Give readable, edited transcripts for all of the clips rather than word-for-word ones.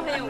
Morreu.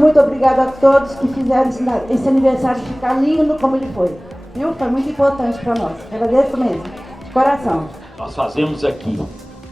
Muito obrigada a todos que fizeram esse aniversário ficar lindo como ele foi. Viu? Foi muito importante para nós. Agradeço mesmo, de coração. Nós fazemos aqui.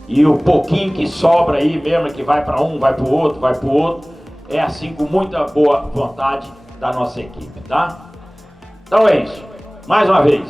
E o pouquinho que sobra aí mesmo, que vai para um, vai para o outro, vai para o outro, é assim com muita boa vontade da nossa equipe, tá? Então é isso. Mais uma vez,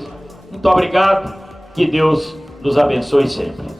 muito obrigado. Que Deus nos abençoe sempre.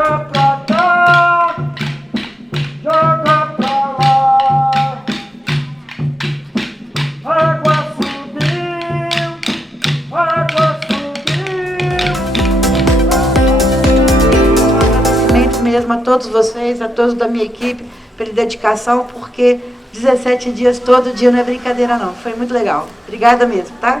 Mesmo a todos vocês, a todos da minha equipe, pela dedicação, porque 17 dias todo dia não é brincadeira não. Foi muito legal. Obrigada mesmo, tá?